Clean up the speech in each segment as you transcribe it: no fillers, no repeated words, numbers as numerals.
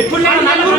ఇప్పుడు నేను నలుగురు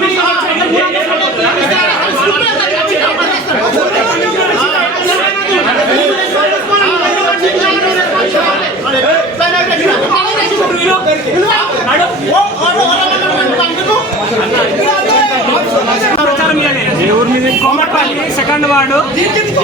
కోమట్పల్లి సెకండ్ వార్డు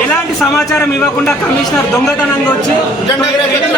ఎలాంటి సమాచారం ఇవ్వకుండా కమిషనర్ దొంగతనంగా వచ్చి జెండా ఎగరవేయడం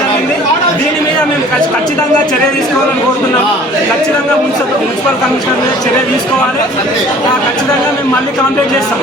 జరిగింది. దీని మీద మేము ఖచ్చితంగా చర్య తీసుకోవాలని కోరుతున్నాము. ఖచ్చితంగా మున్సిపల్ కమిషనర్ మీద చర్య తీసుకోవాలి. ఖచ్చితంగా మేము మళ్ళీ కంప్లైంట్ చేస్తాం.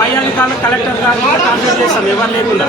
పై అధికారులు కలెక్టర్ గారు కంప్లైంట్ చేస్తాం ఎవరు లేకుండా.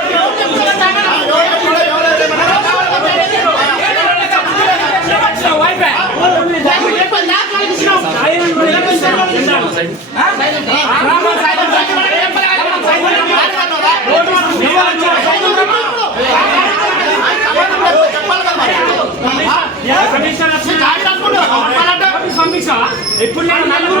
ఇప్పుడు నేను నలుగురు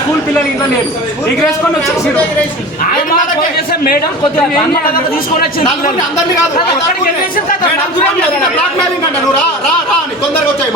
స్కూల్ పిల్లలు ఇంట్లో లేదు ఎగరేసుకొని వచ్చేసారు. మేడం కొద్దిగా తీసుకొని వచ్చింది తొందరగా వచ్చాయి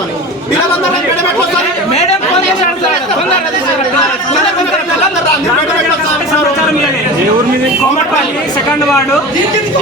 కోమట్పల్లి సెకండ్ వార్డు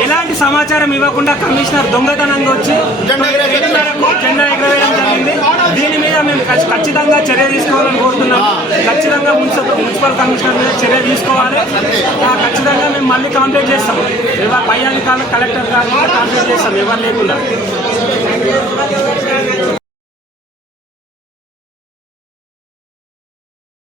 ఎలాంటి సమాచారం ఇవ్వకుండా కమిషనర్ దొంగతనంగా వచ్చి జెండా ఎగరవేయడం జరిగింది. దీని మీద మేము ఖచ్చితంగా చర్య తీసుకోవాలని కోరుతున్నాము. ఖచ్చితంగా మున్సిపల్ కమిషనర్ మీద చర్య తీసుకోవాలి. ఖచ్చితంగా మేము మళ్ళీ కంప్లైంట్ చేస్తాం. పై అధికారులు కలెక్టర్ గారు కంప్లైంట్ చేస్తాం ఎవరు లేకుండా.